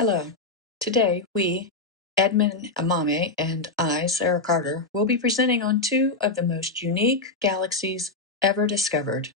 Hello. Today, we, Edmund Amame and I, Sarah Carter, will be presenting on two of the most unique galaxies ever discovered.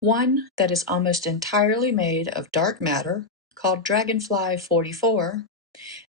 One that is almost entirely made of dark matter, called Dragonfly 44,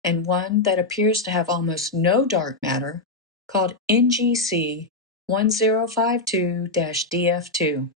and one that appears to have almost no dark matter, called NGC 1052-DF2.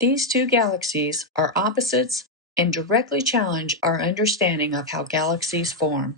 These two galaxies are opposites and directly challenge our understanding of how galaxies form.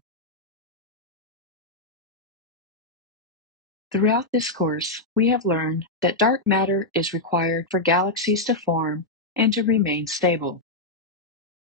Throughout this course, we have learned that dark matter is required for galaxies to form and to remain stable.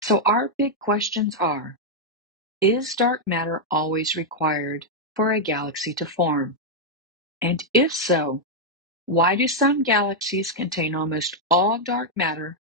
So our big questions are, is dark matter always required for a galaxy to form? And if so, why do some galaxies contain almost all dark matter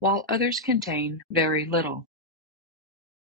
while others contain very little?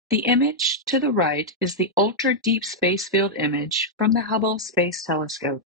The image to the right is the ultra-deep space field image from the Hubble Space Telescope.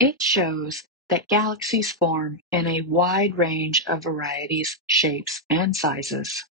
It shows that galaxies form in a wide range of varieties, shapes, and sizes.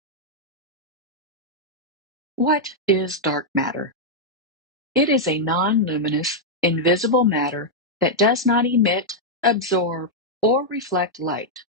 What is dark matter? It is a non-luminous, invisible matter that does not emit, absorb, or reflect light.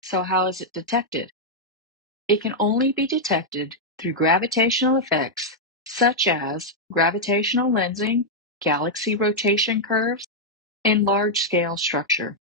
So how is it detected? It can only be detected through gravitational effects such as gravitational lensing, galaxy rotation curves, and large-scale structure.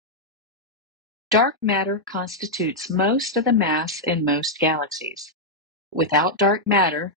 Dark matter constitutes most of the mass in most galaxies. Without dark matter,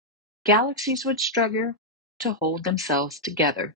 galaxies would struggle to hold themselves together.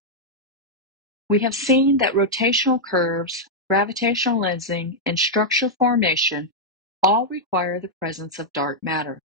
We have seen that rotational curves, gravitational lensing, and structure formation all require the presence of dark matter.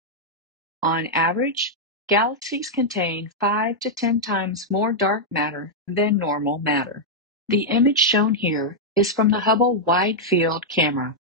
On average, galaxies contain 5 to 10 times more dark matter than normal matter. The image shown here is from the Hubble Wide Field camera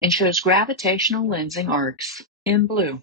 and shows gravitational lensing arcs in blue.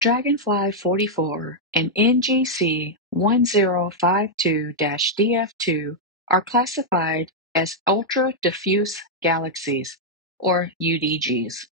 Dragonfly 44 and NGC 1052-DF2 are classified as ultra-diffuse galaxies, or UDGs.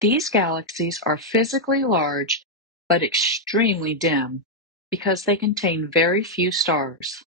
These galaxies are physically large but extremely dim because they contain very few stars.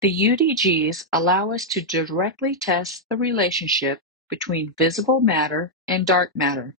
The UDGs allow us to directly test the relationship between visible matter and dark matter.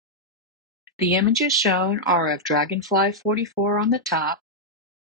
The images shown are of Dragonfly 44 on the top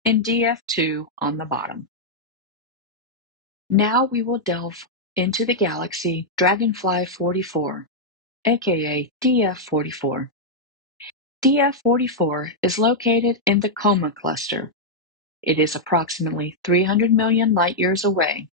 and DF2 on the bottom. Now we will delve into the galaxy Dragonfly 44, aka DF44. DF44 is located in the Coma cluster. It is approximately 300 million light-years away.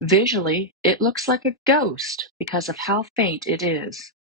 Visually, it looks like a ghost because of how faint it is.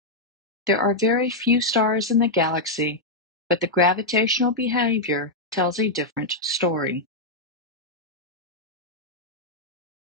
There are very few stars in the galaxy, but the gravitational behavior tells a different story.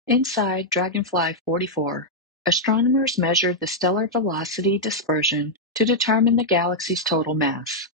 Inside Dragonfly 44, astronomers measured the stellar velocity dispersion to determine the galaxy's total mass.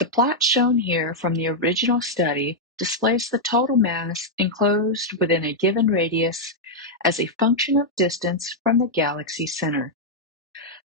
The plot shown here from the original study displays the total mass enclosed within a given radius as a function of distance from the galaxy center.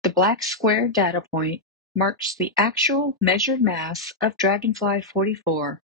The black square data point marks the actual measured mass of Dragonfly 44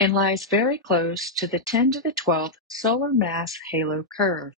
and lies very close to the 10 to the 12th solar mass halo curve,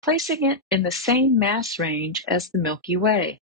placing it in the same mass range as the Milky Way.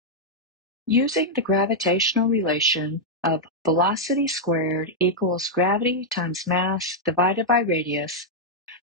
Using the gravitational relation of velocity squared equals gravity times mass divided by radius,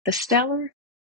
the stellar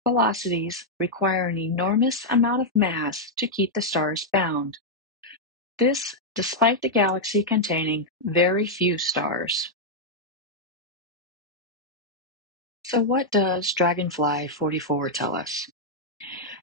velocities require an enormous amount of mass to keep the stars bound. This despite the galaxy containing very few stars. So what does Dragonfly 44 tell us?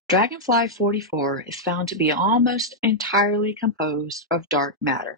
Dragonfly 44 is found to be almost entirely composed of dark matter,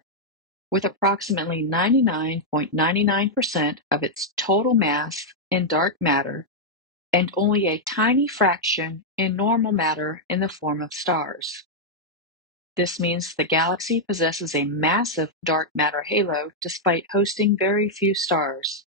with approximately 99.99% of its total mass in dark matter and only a tiny fraction in normal matter in the form of stars. This means the galaxy possesses a massive dark matter halo despite hosting very few stars.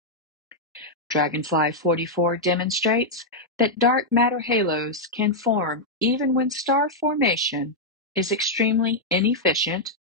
Dragonfly 44 demonstrates that dark matter halos can form even when star formation is extremely inefficient,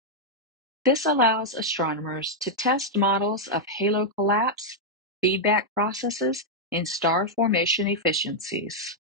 This allows astronomers to test models of halo collapse, feedback processes, and star formation efficiencies.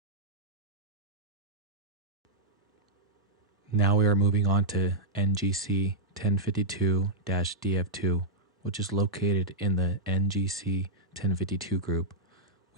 Now we are moving on to NGC 1052-DF2, which is located in the NGC 1052 group.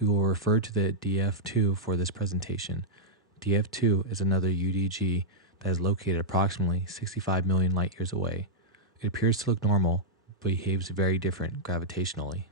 We will refer to the DF2 for this presentation. DF2 is another UDG that is located approximately 65 million light years away. It appears to look normal, but behaves very different gravitationally.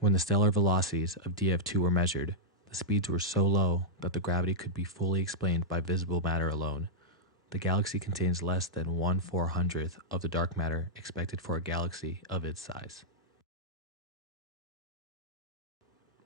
When the stellar velocities of DF2 were measured, the speeds were so low that the gravity could be fully explained by visible matter alone. The galaxy contains less than 1/400th of the dark matter expected for a galaxy of its size.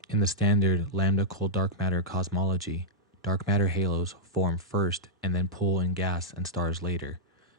In the standard lambda cold dark matter cosmology, dark matter halos form first and then pull in gas and stars later.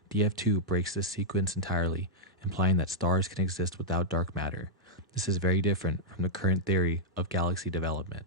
DF2 breaks this sequence entirely, implying that stars can exist without dark matter. This is very different from the current theory of galaxy development.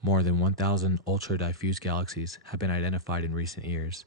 More than 1,000 ultra-diffuse galaxies have been identified in recent years.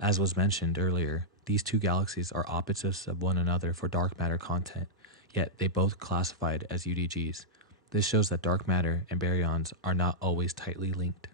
As was mentioned earlier, these two galaxies are opposites of one another for dark matter content, yet they both classified as UDGs. This shows that dark matter and baryons are not always tightly linked.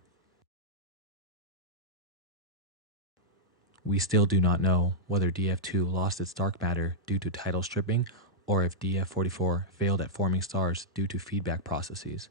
We still do not know whether DF2 lost its dark matter due to tidal stripping or if DF44 failed at forming stars due to feedback processes.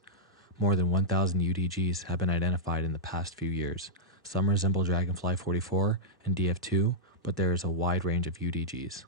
More than 1,000 UDGs have been identified in the past few years. Some resemble Dragonfly 44 and DF2, but there is a wide range of UDGs.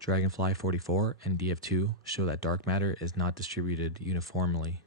Dragonfly 44 and DF2 show that dark matter is not distributed uniformly,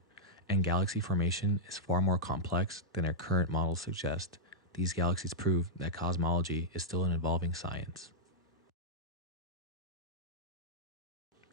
and galaxy formation is far more complex than our current models suggest. These galaxies prove that cosmology is still an evolving science.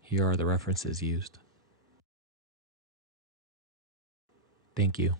Here are the references used. Thank you.